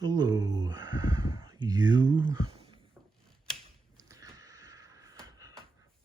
Hello, you.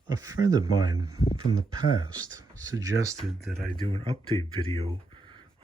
A friend of mine from the past suggested that I do an update video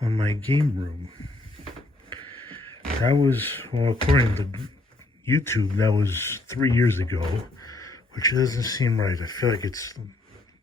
on my game room. That was, well, according to YouTube, that was 3 years ago, which doesn't seem right. I feel like it's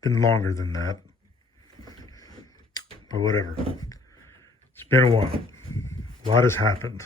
been longer than that. But whatever. It's been a while. A lot has happened,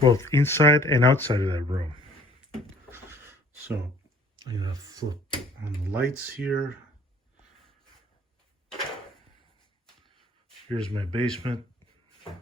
both inside and outside of that room. So I'm gonna flip on the lights here. Here's my basement. Some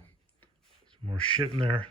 more shit in there.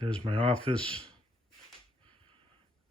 There's my office.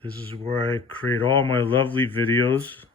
This is where I create all my lovely videos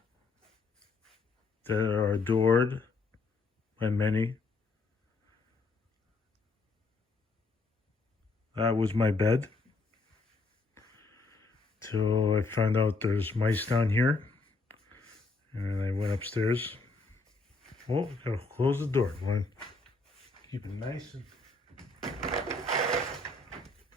that are adored by many. That was my bed. Till I found out there's mice down here. And I went upstairs. Oh, gotta close the door. Want to keep it nice and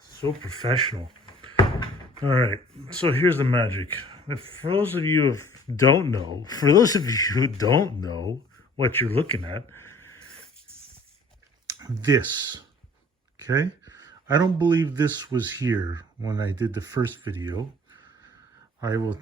so professional. All right, so here's the magic. For those of you who don't know, what you're looking at, this, okay? I don't believe this was here when I did the first video. I will,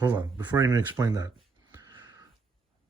hold on, before I even explain that.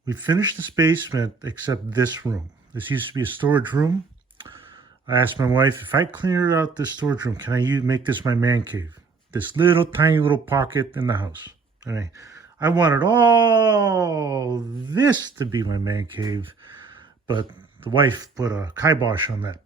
We finished this basement except this room. This used to be a storage room. I asked my wife, if I clear out this storage room, can I make this my man cave? This little tiny little pocket in the house. I wanted all this to be my man cave, but the wife put a kibosh on that.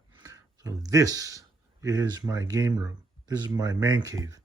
So this is my game room. This is my man cave.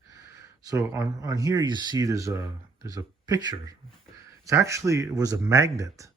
So on here you see there's a picture. It was a magnet.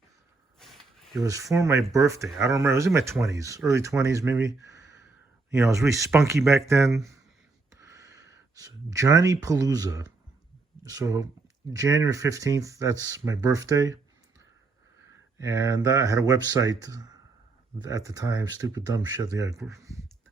It was for my birthday. I don't remember. It was in my 20s, early 20s maybe. You know, I was really spunky back then. So Johnny Palooza. So January 15th, that's my birthday. And I had a website at the time, stupid dumb shit. Yeah.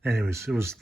Anyways, it was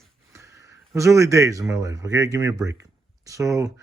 early days in my life. Okay, give me a break. So,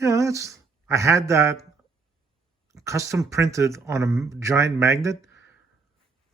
yeah, I had that custom printed on a giant magnet,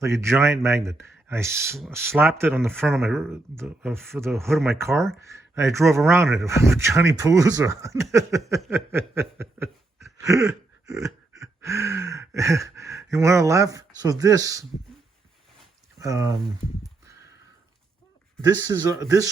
like a giant magnet. And I slapped it on the front of for the hood of my car, and I drove around in it with Johnny Palooza. You want to laugh? So this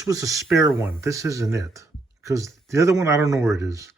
was a spare one. This isn't it, because the other one I don't know where it is.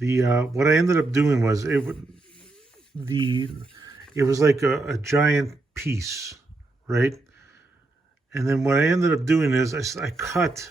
What I ended up doing was it was like a giant piece, right? And then what I ended up doing is I cut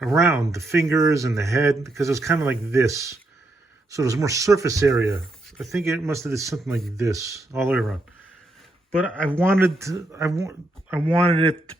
around the fingers and the head, because it was kind of like this, so there's more surface area. I think it must have did something like this all the way around. But I wanted it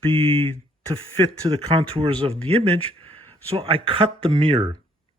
to fit to the contours of the image, so I cut the mirror,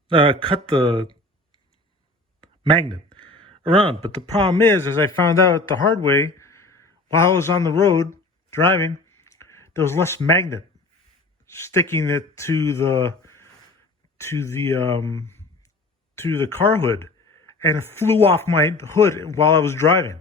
cut the magnet around. But the problem is, as I found out the hard way, while I was on the road driving, there was less magnet sticking it to the car hood, and it flew off my hood while I was driving.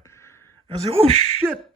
I was like, oh shit.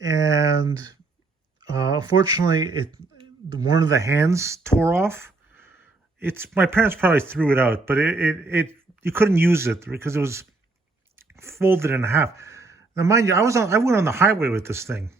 And unfortunately, one of the hands tore off. My parents probably threw it out, but you couldn't use it because it was folded in half. Now, mind you, I went on the highway with this thing,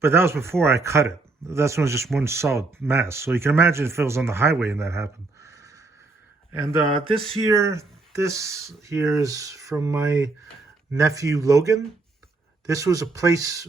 but that was before I cut it. That's when it was just one solid mass. So you can imagine if it was on the highway and that happened. And this here is from my nephew Logan. This was a place,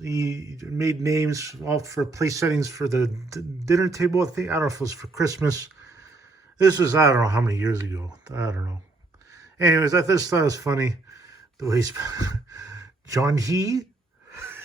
he made names all for place settings for the dinner table. I don't know if it was for Christmas. This was, I don't know how many years ago. I don't know. Anyways, I just thought it was funny the way John He.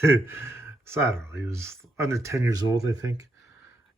So I don't know. He was under 10 years old, I think.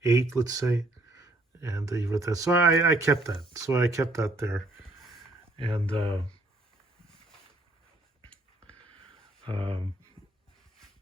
8, let's say. And he wrote that. So I kept that. So I kept that there. And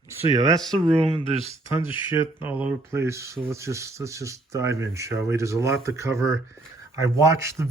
So yeah, that's the room. There's tons of shit all over the place. So let's just dive in, shall we? There's a lot to cover. I watched the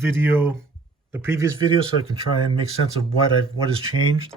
previous video, so I can try and make sense of what has changed,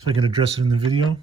so I can address it in the video.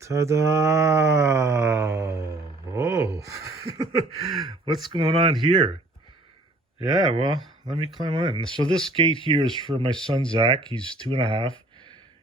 Ta-da! Oh, what's going on here? Yeah, well, let me climb on. So this gate here is for my son Zach. He's 2.5.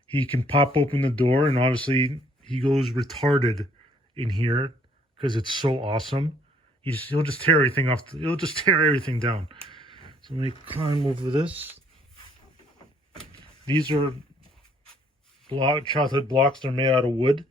He can pop open the door, and obviously he goes retarded in here because it's so awesome. He'll just tear everything off. He'll just tear everything down. So let me climb over this. These are childhood blocks. They're made out of wood.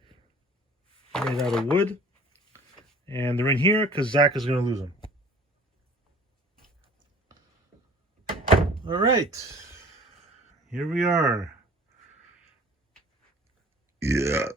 And they're in here because Zach is going to lose them. All right, here we are. Yeah.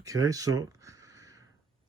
Okay, so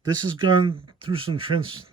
this has gone through some transition.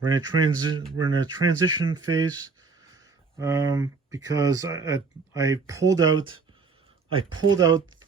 We're in a transition phase because I pulled out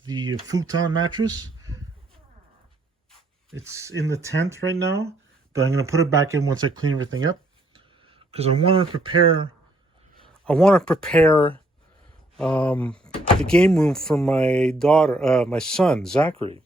the futon mattress. It's in the tent right now, but I'm going to put it back in once I clean everything up, because I want to prepare the game room for my son Zachary.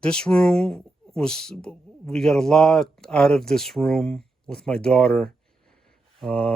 This room we got a lot out of this room with my daughter.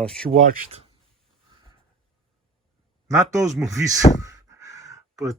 She watched not those movies, but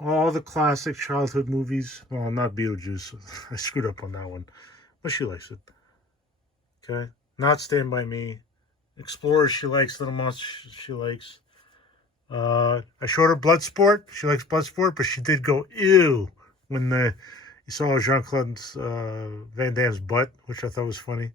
all the classic childhood movies. Well, not Beetlejuice. I screwed up on that one, but she likes it. Okay, not Stand By Me. Explorers she likes. Little Monsters she likes. I showed her Bloodsport. She likes Bloodsport, but she did go ew when you saw Jean-Claude Van Damme's butt, which I thought was funny.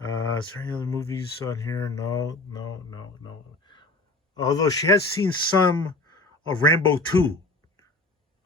Is there any other movies on here? No. Although she has seen some of Rambo 2.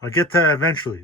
I'll get to that eventually.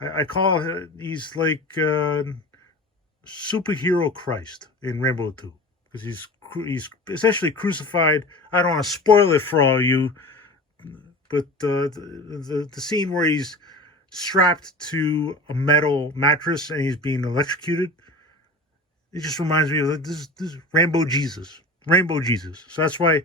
I call it, he's like superhero Christ in Rambo 2, because he's essentially crucified. I don't want to spoil it for all you, but the scene where he's strapped to a metal mattress and he's being electrocuted, it just reminds me of this Rambo Jesus. So that's why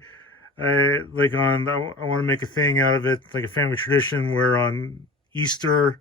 I want to make a thing out of it, like a family tradition, where on Easter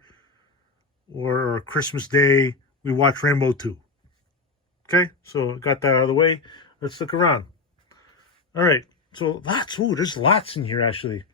or Christmas Day we watch Rambo 2. Okay, so got that out of the way. Let's look around. All right, so there's lots in here actually.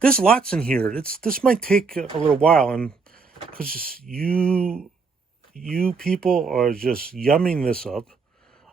There's lots in here. This might take a little while, and because you people are just yumming this up,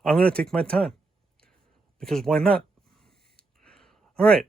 I'm going to take my time, because why not? All right.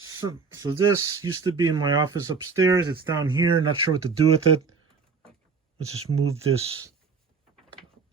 So this used to be in my office upstairs. It's down here. Not sure what to do with it. Let's just move this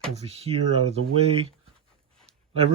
over here out of the way. I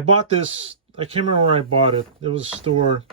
bought this. I can't remember where I bought it. It was a store.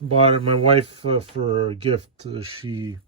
Bought it. My wife for a gift. She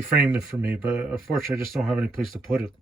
framed it for me, but unfortunately, I just don't have any place to put it.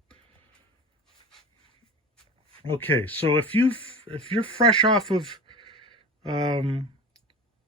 Okay, so if you're fresh off of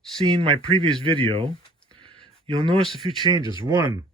seeing my previous video, you'll notice a few changes. One,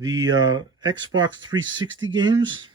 the Xbox 360 games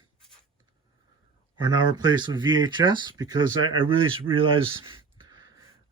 are now replaced with VHS, because I really realized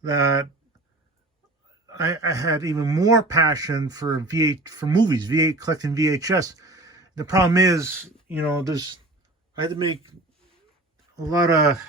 that I had even more passion for movies, collecting VHS. The problem is, I had to make a lot of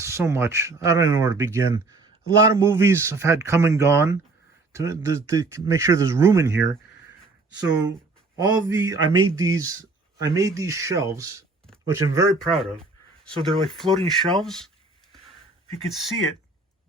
so much. I don't even know where to begin. A lot of movies have had come and gone to make sure there's room in here. So I made these shelves, which I'm very proud of. So they're like floating shelves. If you could see it,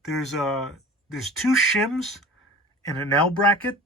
there's 2 shims and an L bracket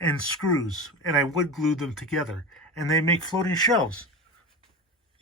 and screws, and I wood glued them together, and they make floating shelves.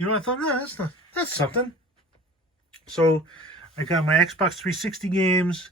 I thought, that's something. So I got my Xbox 360 games.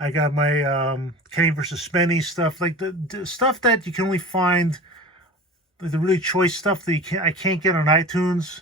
I got my Kenny vs. Spenny stuff, like the stuff that you can only find the really choice stuff that I can't get on iTunes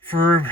for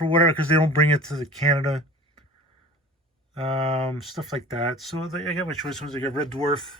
whatever, because they don't bring it to Canada. Stuff like that. So I got my choice ones. I got Red Dwarf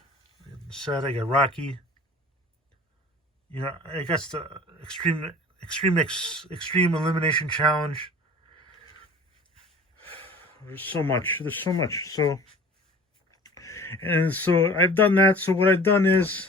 set. I got Rocky. You know, I guess the extreme elimination challenge. There's so much. So, and so I've done that. So what I've done is,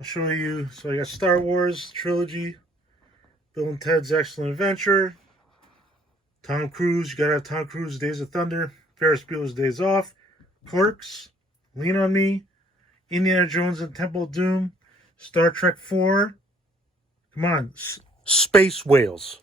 I'll show you. So I got Star Wars trilogy, Bill and Ted's Excellent Adventure, Tom Cruise. You gotta have Tom Cruise, Days of Thunder, Ferris Bueller's Days Off, Clerks, Lean on Me, Indiana Jones and Temple of Doom, Star Trek 4. Come on, Space Whales.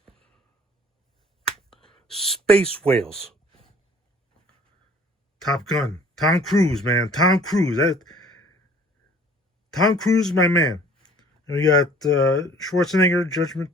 Space Whales. Top Gun. Tom Cruise, man. Tom Cruise. Tom Cruise, my man. And we got Schwarzenegger, Judgment,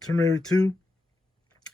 Terminator 2.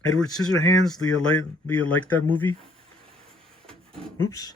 Edward Scissorhands. Leah liked that movie. Oops.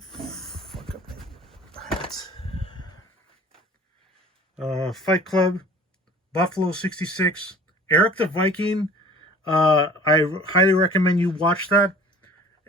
Fuck up my hat. Fight Club. Buffalo 66. Eric the Viking. I highly recommend you watch that.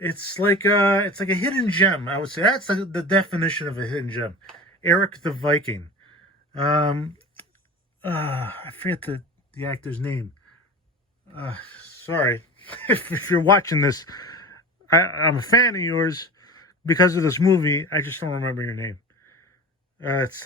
It's like a hidden gem. I would say that's the definition of a hidden gem. Eric the Viking. I forget the actor's name. Sorry, if you're watching this, I'm a fan of yours because of this movie. I just don't remember your name. Anyways,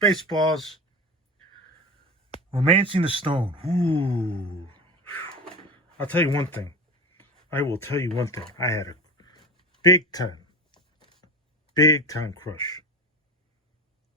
Spaceballs. Romancing the Stone. Ooh. I'll tell you one thing. I will tell you one thing. I had a big time crush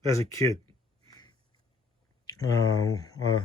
as a kid. What's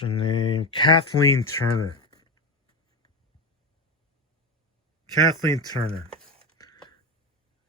her name? Kathleen Turner. Kathleen Turner.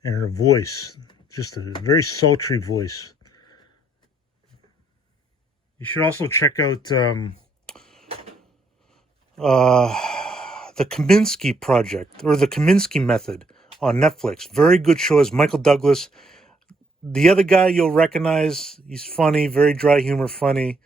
And her voice, just a very sultry voice. You should also check out the Kaminsky Project, or the Kaminsky Method on Netflix. Very good show. Is Michael Douglas. The other guy you'll recognize. He's funny, very dry humor, funny.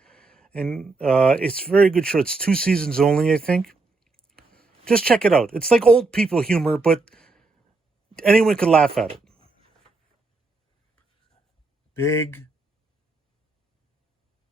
And it's a very good show. It's 2 seasons only, I think. Just check it out. It's like old people humor, but anyone could laugh at it. Big.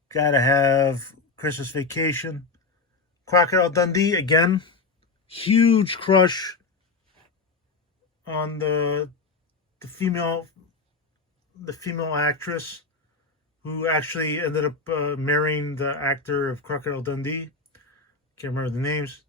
Gotta have Christmas Vacation. Crocodile Dundee, again. Huge crush on the female actress who actually ended up marrying the actor of Crocodile Dundee. Can't remember the names.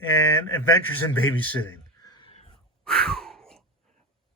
And Adventures in Babysitting. Whew.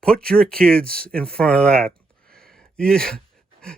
Put your kids in front of that. You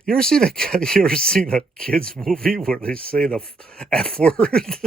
ever seen a kids movie where they say the F word?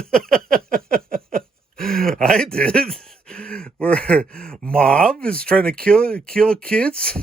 I did. Where mom is trying to kill kids.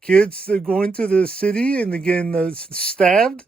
Kids that go into the city and again stabbed.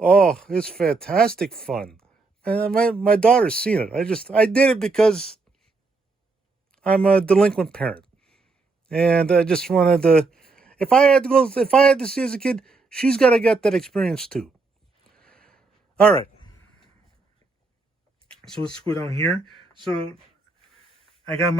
Oh, it's fantastic fun. And my daughter's seen it. I did it because I'm a delinquent parent. And I just wanted to, if I had to see as a kid, she's got to get that experience too. All right. So let's go down here. So I got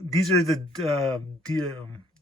these are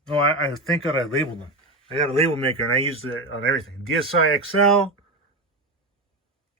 I think I labeled them. I got a label maker and I used it on everything. DSi XL,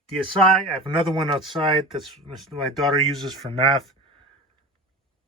DSi. I have another one outside that's my daughter uses for math.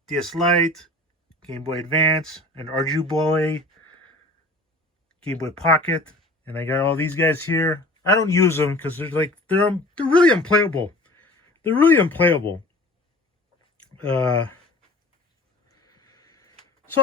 DS Lite, Game Boy Advance, and Arju Boy, Game Boy Pocket, and I got all these guys here. I don't use them because they're really unplayable. They're really unplayable. So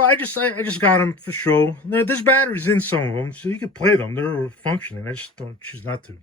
I just got them for show. There's batteries in some of them, so you can play them. They're functioning. I just don't choose not to.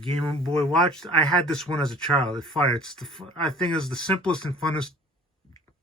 Game Boy Watch. I had this one as a child. It fired. I think it's the simplest and funnest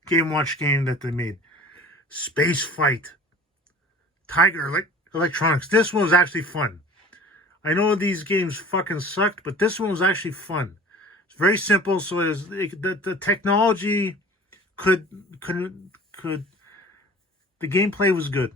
Game Watch game that they made. Space Fight. Tiger Electronics. This one was actually fun. I know these games fucking sucked, but this one was actually fun. It's very simple. So the technology could the gameplay was good.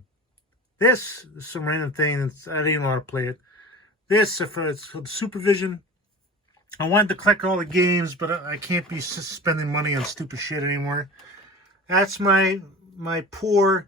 This is some random thing. I didn't even know how to play it. This, it's called Supervision. I wanted to collect all the games, but I can't be spending money on stupid shit anymore. That's my poor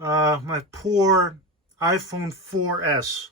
iPhone 4S.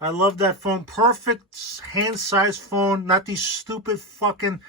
I love that phone. Perfect hand-sized phone. Not these stupid fucking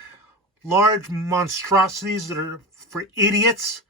large monstrosities that are for idiots.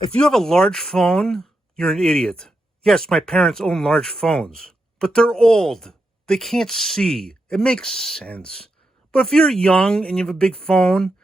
If you have a large phone, you're an idiot. Yes, my parents own large phones, but they're old. They can't see. It makes sense. But if you're young and you have a big phone,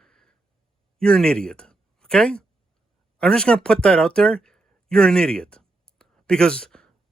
you're an idiot. Okay? I'm just going to put that out there. You're an idiot. Because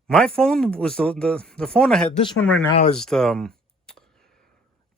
my phone was the phone I had. This one right now is the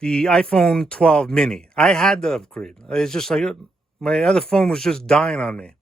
iPhone 12 mini. I had to upgrade. It's just like my other phone was just dying on me.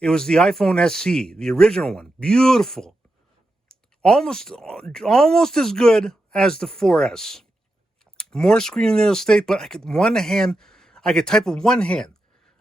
It was the iPhone SE, the original one. Beautiful. Almost as good as the 4S. More screen real estate, but I could type with one hand.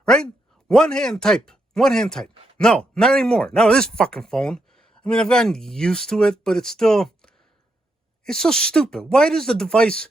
Right? One hand type. No, not anymore. No, this fucking phone. I mean, I've gotten used to it, but it's so stupid. Why does the device,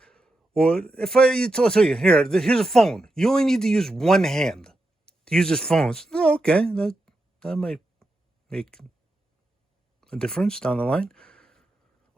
or if I tell you, here's a phone. You only need to use one hand to use this phone. Oh, okay. That might make a difference down the line.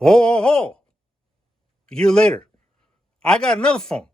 A year later, I got another phone,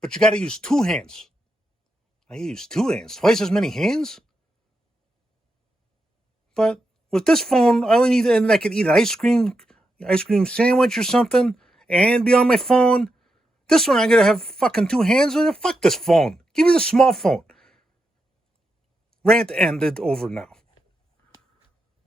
but you got to use two hands. I use two hands, twice as many hands. But with this phone, I only need, and I could eat an ice cream sandwich or something, and be on my phone. This one, I gotta have fucking two hands with it. Fuck this phone. Give me the small phone. Rant ended. Over now.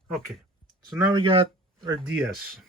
Okay, so now we got our DS.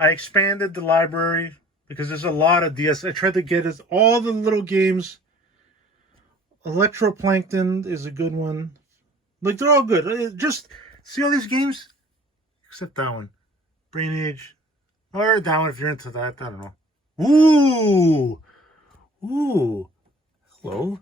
I expanded the library because there's a lot of DS. I tried to get all the little games. Electroplankton is a good one. Like, they're all good. Just see all these games? Except that one. Brain Age. Or that one if you're into that. I don't know. Ooh. Hello.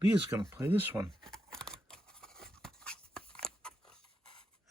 Leah's going to play this one.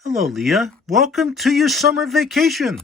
Hello, Leah. Welcome to your summer vacation.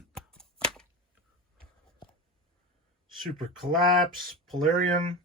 Super Collapse, Polarium,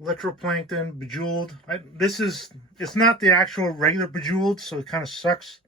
Electroplankton, Bejeweled. It's not the actual regular Bejeweled, so it kind of sucks.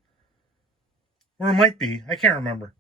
Or it might be. I can't remember.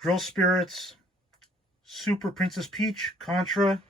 Drill Spirits, Super Princess Peach, Contra,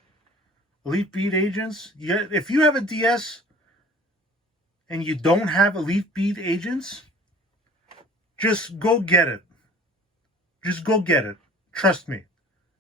Elite Beat Agents. If you have a DS and you don't have Elite Beat Agents, just go get it. Trust me.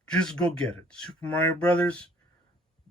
Just go get it. Super Mario Brothers,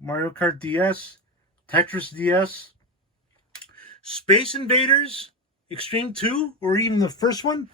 Mario Kart DS, Tetris DS, Space Invaders, Extreme 2, or even the first one.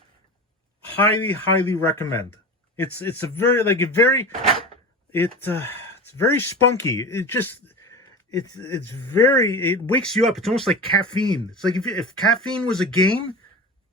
Highly, highly recommend. It's very spunky. It wakes you up. It's almost like caffeine. It's like if caffeine was a game,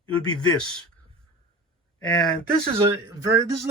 it would be this. And this is like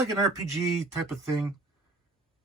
an RPG type of thing.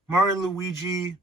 Mario Luigi,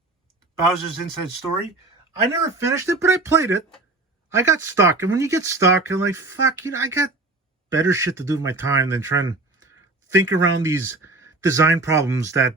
Bowser's Inside Story. I never finished it, but I played it. I got stuck. And when you get stuck, I'm like, fuck, I got better shit to do with my time than trying to think around these design problems that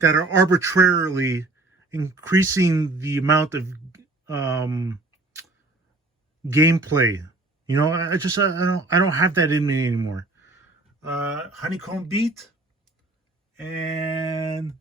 are arbitrarily increasing the amount of gameplay. I don't have that in me anymore. Honeycomb Beat and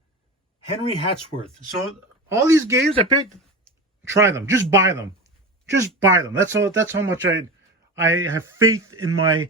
Henry Hatsworth. So all these games I picked, try them. Just buy them. That's how much I have faith in my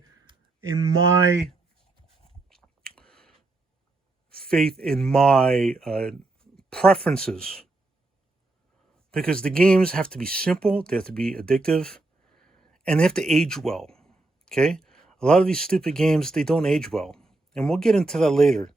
preferences. Because the games have to be simple, they have to be addictive, and they have to age well. Okay? A lot of these stupid games, they don't age well. And we'll get into that later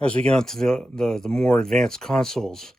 as we get onto the more advanced consoles.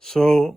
So,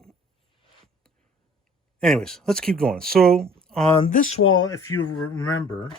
anyways, let's keep going. So, on this wall, if you remember,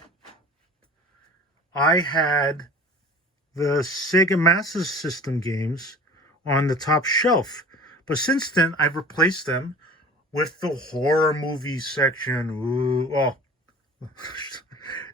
I had the Sega Master System games on the top shelf. But since then, I've replaced them with the horror movie section. Ooh, oh,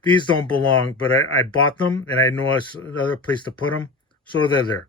these don't belong, but I bought them and I know it's another place to put them, so they're there.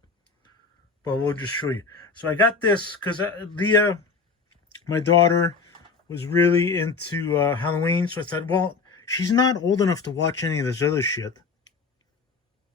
But we'll just show you. So I got this because Leah, my daughter, was really into Halloween, so I said, well, she's not old enough to watch any of this other shit.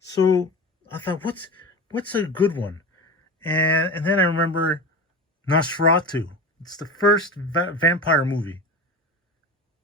So I thought, what's a good one? And then I remember Nosferatu. It's the first vampire movie.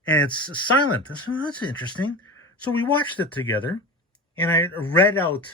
And it's silent. I said, oh, that's interesting. So we watched it together, and I read out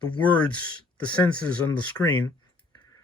the words, the sentences on the screen.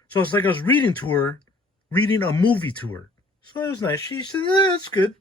So it's like I was reading to her, reading a movie to her. So it was nice. She said, yeah, that's good.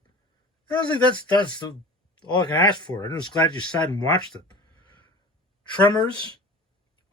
And I was like, that's all I can ask for. And I was glad you sat and watched it. Tremors,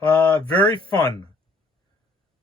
very fun.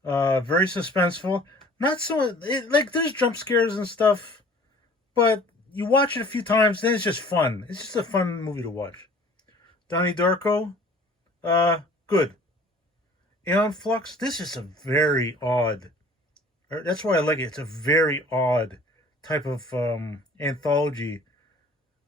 Very suspenseful. Not so, like, there's jump scares and stuff, but you watch it a few times, then it's just fun. It's just a fun movie to watch. Donnie Darko, good. Aeon Flux, this is a very odd, that's why I like it. It's a very odd type of anthology.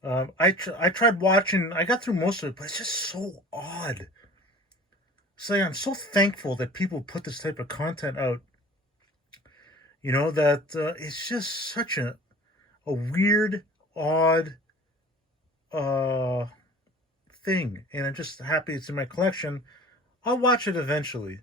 I tried watching, I got through most of it, but it's just so odd. So I'm so thankful that people put this type of content out. You know, that it's just such a weird, odd thing. And I'm just happy it's in my collection. I'll watch it eventually.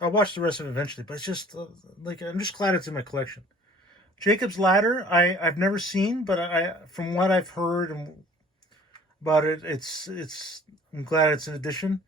I'll watch the rest of it eventually. But it's just, like, I'm just glad it's in my collection. Jacob's Ladder, I've never seen, but I from what I've heard about it, I'm glad it's an addition.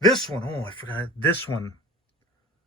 This one, oh, I forgot this one.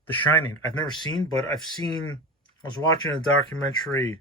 The Shining, I've never seen, but I was watching a documentary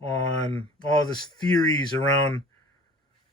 on all this theories around,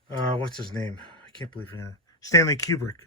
what's his name? I can't believe it. Stanley Kubrick.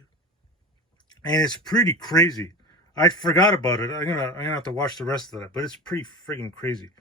And it's pretty crazy. I forgot about it. I'm gonna have to watch the rest of that, but it's pretty friggin' crazy.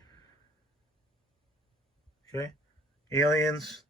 Okay, Aliens.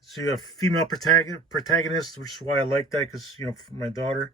So you have female protagonist, which is why I like that, because, you know, for my daughter.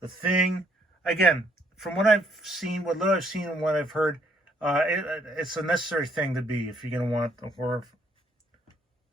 The Thing, again, from what I've seen, what little I've seen and what I've heard, it's a necessary thing to be if you're gonna want a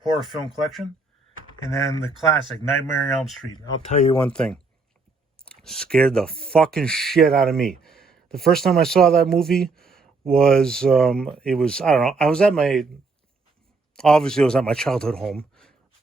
horror film collection. And then the classic Nightmare on Elm Street. I'll tell you one thing. Scared the fucking shit out of me. The first time I saw that movie was, it was, I don't know, I was at my childhood home,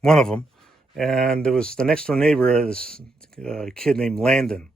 one of them, and there was the next door neighbor, this kid named Landon.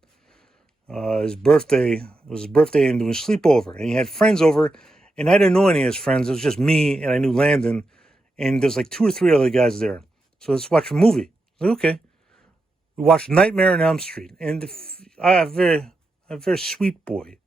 His birthday and doing a sleepover, and he had friends over, and I didn't know any of his friends. It was just me, and I knew Landon, and there's like 2 or 3 other guys there. So let's watch a movie. I was like, okay. We watched Nightmare on Elm Street, and a very sweet boy.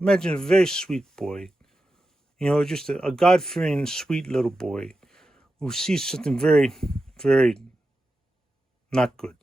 Imagine a very sweet boy, you know, just a God-fearing, sweet little boy who sees something very, very not good.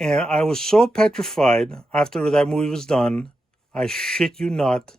And I was so petrified after that movie was done. I shit you not.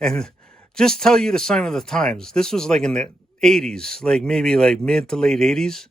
And just tell you the sign of the times. This was like in the 80s, like maybe like mid to late 80s.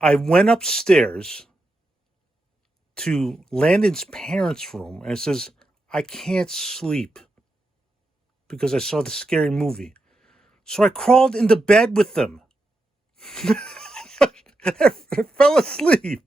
I went upstairs to Landon's parents' room, and it says, I can't sleep because I saw the scary movie. So I crawled into bed with them. I fell asleep.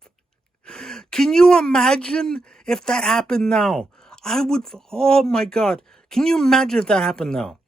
Can you imagine if that happened now? Oh my God. Can you imagine if that happened now?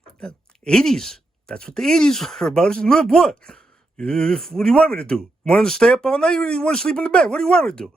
80s. That's what the 80s were about. What? What do you want me to do? Want to stay up all night? Or you want to sleep in the bed? What do you want me to do?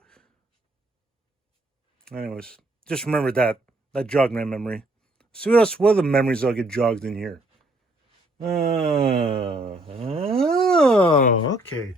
Anyways, just remember that. That jogged my memory. See what other memories I'll get jogged in here. Okay.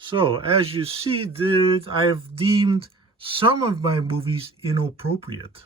So, as you see, dude, I have deemed some of my movies inappropriate.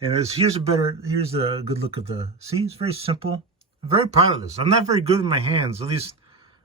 And here's a good look of the, see, it's very simple. I'm very proud of this. I'm not very good with my hands. At least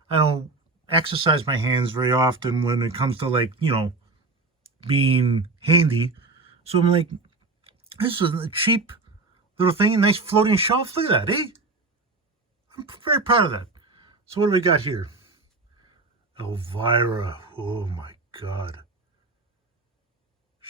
I don't exercise my hands very often when it comes to, like, you know, being handy. So I'm like, this is a cheap little thing, a nice floating shelf. Look at that, eh? I'm very proud of that. So what do we got here? Elvira. Oh my God.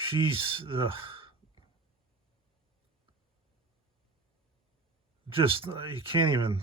she's just, you can't even,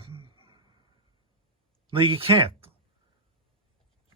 like, you can't.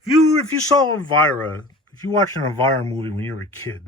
If you saw Elvira, if you watched an Elvira movie when you were a kid,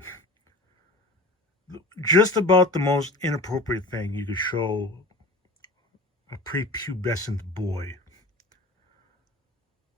just about the most inappropriate thing you could show a prepubescent boy.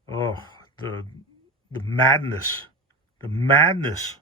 Oh, the madness, the madness.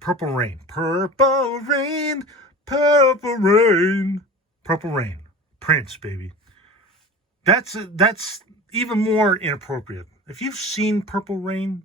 Purple Rain, Purple Rain, Purple Rain, Purple Rain, Prince, baby. That's even more inappropriate. If you've seen Purple Rain,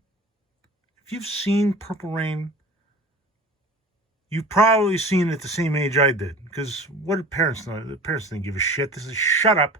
you've probably seen it at the same age I did. Because what did parents know? The parents didn't give a shit. This is shut up.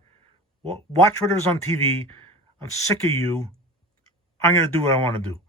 Watch whatever's on TV. I'm sick of you. I'm going to do what I want to do.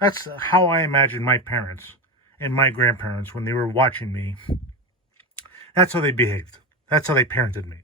That's how I imagine my parents and my grandparents when they were watching me. That's how they behaved. That's how they parented me.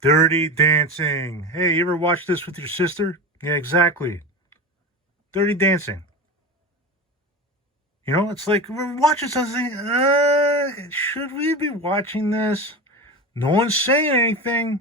Dirty Dancing. Hey, you ever watch this with your sister? Yeah, exactly. Dirty Dancing. You know, it's like we're watching something. Should we be watching this? No one's saying anything.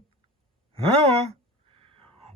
Oh,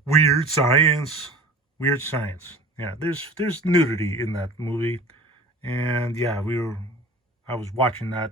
Weird Science. Weird Science. Yeah, there's nudity in that movie, and yeah, I was watching that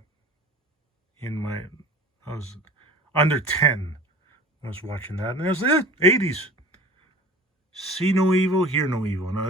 I was under 10. I was watching that, and it was 80s. See no evil, hear no evil. Now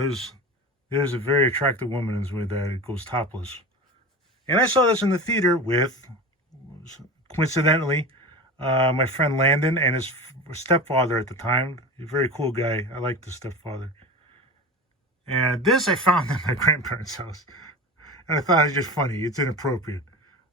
there's a very attractive woman in this movie that goes topless, and I saw this in the theater with, coincidentally, my friend Landon and his stepfather at the time. He's a very cool guy. I like the stepfather. And this I found at my grandparents' house. And I thought it was just funny. It's inappropriate.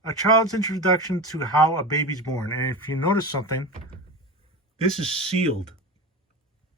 A child's introduction to how a baby's born. And if you notice something, this is sealed.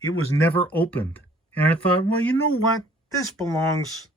It was never opened. And I thought, well, you know what? This belongs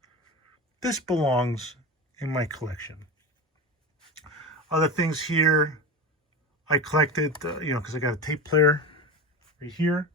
in my collection. Other things here, I collected, because I got a tape player right here.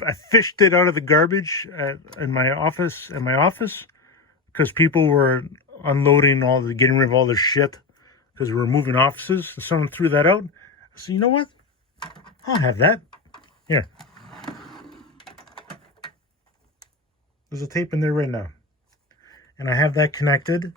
I fished it out of the garbage in my office, because people were unloading getting rid of all their shit, because we were moving offices. And someone threw that out. So you know what? I'll have that. Here. There's a tape in there right now. And I have that connected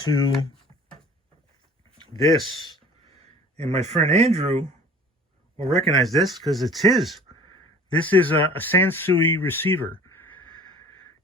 to this. And my friend Andrew will recognize this because it's his. This is a Sansui receiver.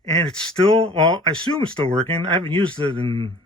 And it's still, well, I assume it's still working. I haven't used it in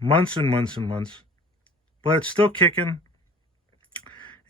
months and months and months. But it's still kicking.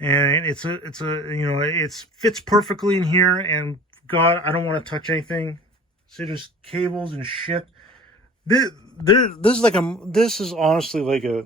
And it fits perfectly in here. And God, I don't want to touch anything. See, there's cables and shit. This is honestly like a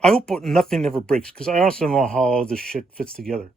I hope nothing ever breaks, because I also don't know how all this shit fits together.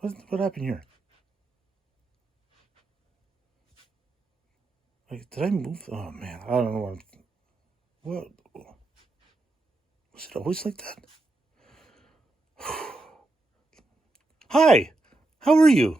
What happened here? Like, did I move? Oh man, I don't know what. Was it always like that? Hi, how are you?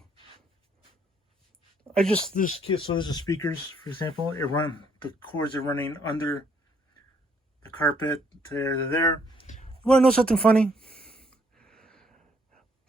There's the speakers, for example. The cords are running under the carpet to there. You want to know something funny?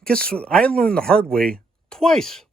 Guess what? I learned the hard way twice.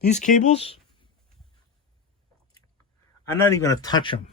These cables, I'm not even going to touch them.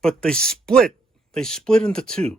But they split. They split into two.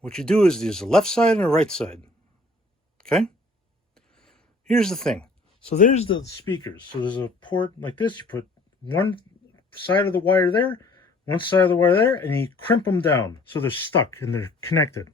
What you do is there's a left side and a right side. Okay? Here's the thing. So there's the speakers. So there's a port like this. You put one side of the wire there, one side of the wire there, and you crimp them down so they're stuck and they're connected.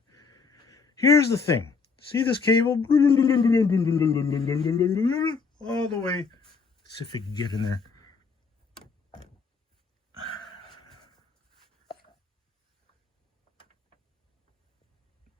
Here's the thing. See this cable? All the way. Let's see if we can get in there.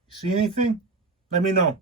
See anything? Let me know.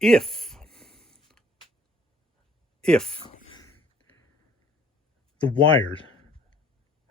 If the wires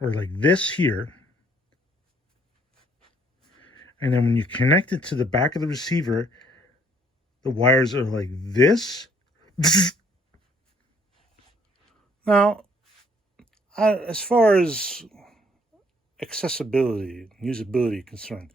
are like this here. And then when you connect it to the back of the receiver, the wires are like this. Now, as far as accessibility, usability concerned,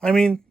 I mean,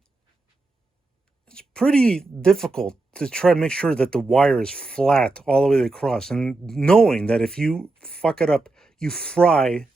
it's pretty difficult to try to make sure that the wire is flat all the way across, and knowing that if you fuck it up, you fry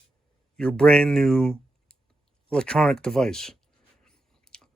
your brand new electronic device.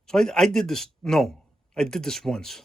So I did this. No, I did this once.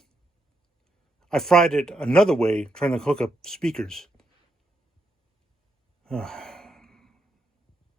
I fried it another way, trying to hook up speakers.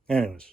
Anyways,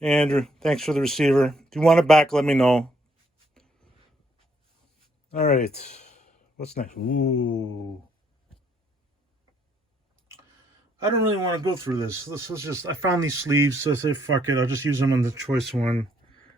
Andrew, thanks for the receiver. If you want it back, let me know. All right, what's next? Ooh, I don't really want to go through this. Let's just. I found these sleeves, so I say fuck it. I'll just use them on the choice one.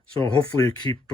So hopefully, it keep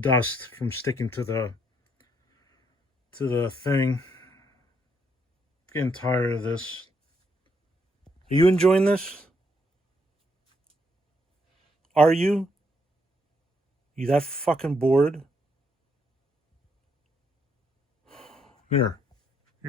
dust from sticking to the thing. Getting tired of this. Are you enjoying this? Are you? You that fucking bored? Here's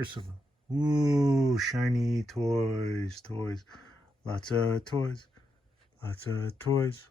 something. Ooh, shiny toys. Lots of toys. Lots of toys.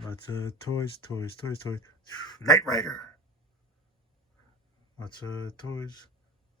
Lots of toys. Knight Rider. Lots of toys.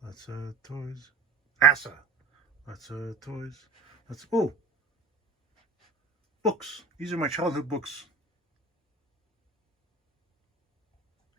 Lots of toys. Asa. Lots of toys. Oh, books. These are my childhood books.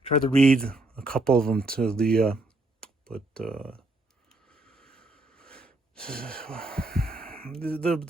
I tried to read a couple of them to Leah, but the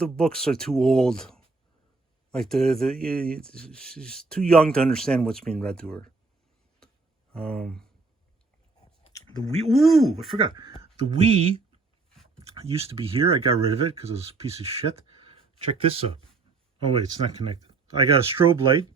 books are too old. Like she's too young to understand what's being read to her. The Wii. Ooh, I forgot. The Wii used to be here. I got rid of it because it was a piece of shit. Check this out. Oh wait, it's not connected. I got a strobe light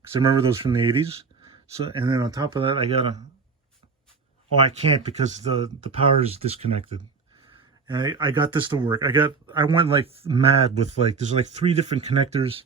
because I remember those from the 80s. So, and then on top of that, I got a. Oh, I can't because the power is disconnected. And I got this to work. I went like mad with like there's like 3 different connectors.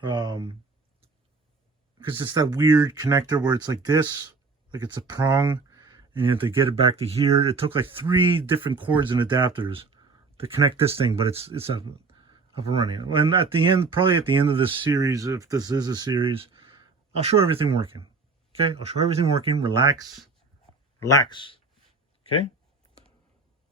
Because it's that weird connector where it's like this, like it's a prong, and you have to get it back to here. It took like 3 different cords and adapters to connect this thing, but it's up and running. And at the end, probably at the end of this series, if this is a series, I'll show everything working. Okay, I'll show everything working. Relax. Okay.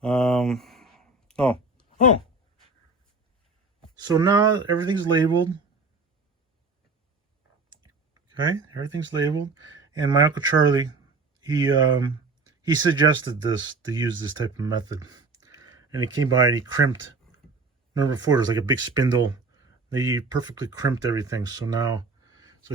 Oh. So now everything's labeled. Okay, everything's labeled. And my Uncle Charlie, he suggested to use this type of method. And he came by and he crimped. Remember before, there was like a big spindle. They perfectly crimped everything. So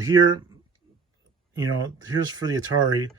here, here's for the Atari.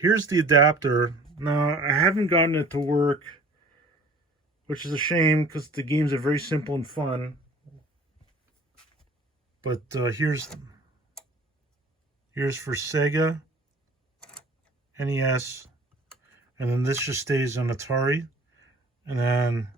Here's the adapter. Now, I haven't gotten it to work, which is a shame because the games are very simple and fun. But here's for Sega, NES, and then this just stays on Atari. And then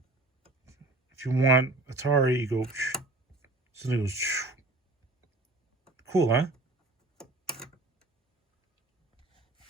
if you want Atari, you go, so it goes, cool, huh?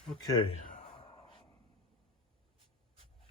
Okay.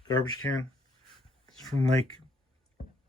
Garbage can. It's from like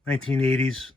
1980s,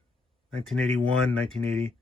1981, 1980.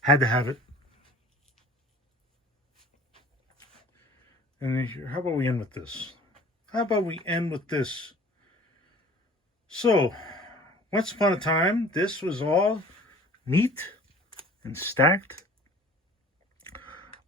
Had to have it. And how about we end with this? So, once upon a time, this was all neat and stacked.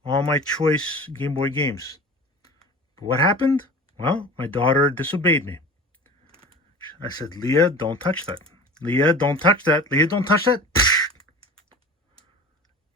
All my choice Game Boy games. But what happened? Well, my daughter disobeyed me. I said, Leah, don't touch that. Leah, don't touch that. Leah, don't touch that.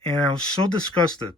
And I was so disgusted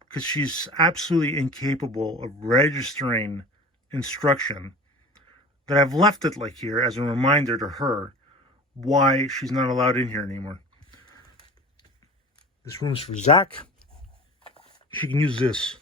because she's absolutely incapable of registering instruction that I've left it like here as a reminder to her why she's not allowed in here anymore. This room's for Zach. She can use this.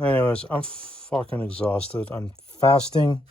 Anyways, I'm fucking exhausted. I'm fasting.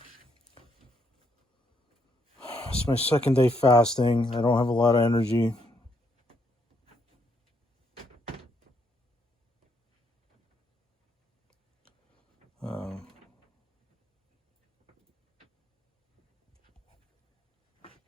It's my second day fasting. I don't have a lot of energy.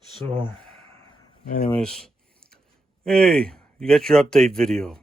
So, anyways, hey, you got your update video,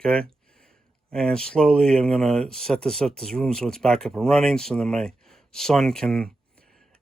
okay? And slowly I'm going to set this room so it's back up and running so that my son can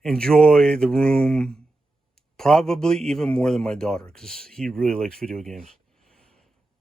enjoy the room probably even more than my daughter because he really likes video games.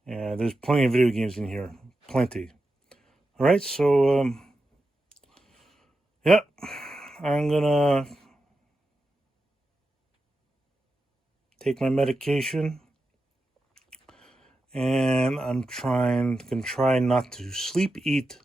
And there's plenty of video games in here. Plenty. All right, so, yeah, I'm going to take my medication. And I'm gonna try not to sleep, eat,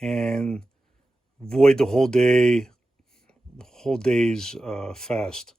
and void the whole day's fast.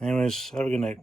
Anyways, have a good night.